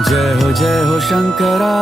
जय हो शंकरा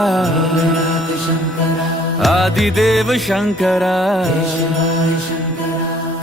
आदिदेव शंकरा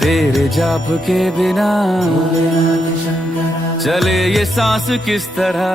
तेरे जाप के बिना चले ये सांस किस तरह।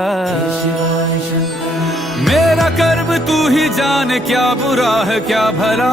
मेरा कर्म तू ही जाने क्या बुरा है क्या भला।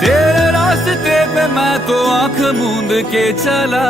तेरे रास्ते पे मैं तो आंख मूंद के चला।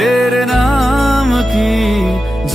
तेरे नाम की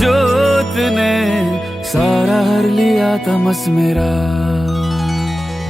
जोत ने सारा हर लिया तमस मेरा।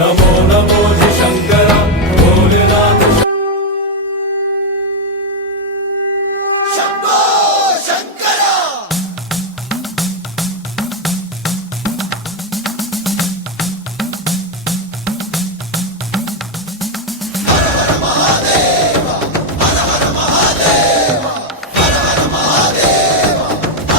नमो नमो जी शंकरा भोलेनाथ।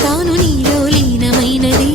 తాను నీలో లీనమైనది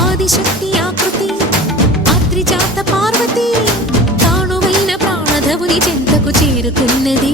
ఆదిశక్తి ఆకృతి అద్రిజాత పార్వతి తానువైన ప్రాణధవుని చెంతకు చేరుకున్నది.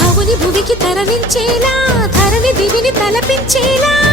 భవుని భువికి తరలించేలా ధరణి దివిని తలపించేలా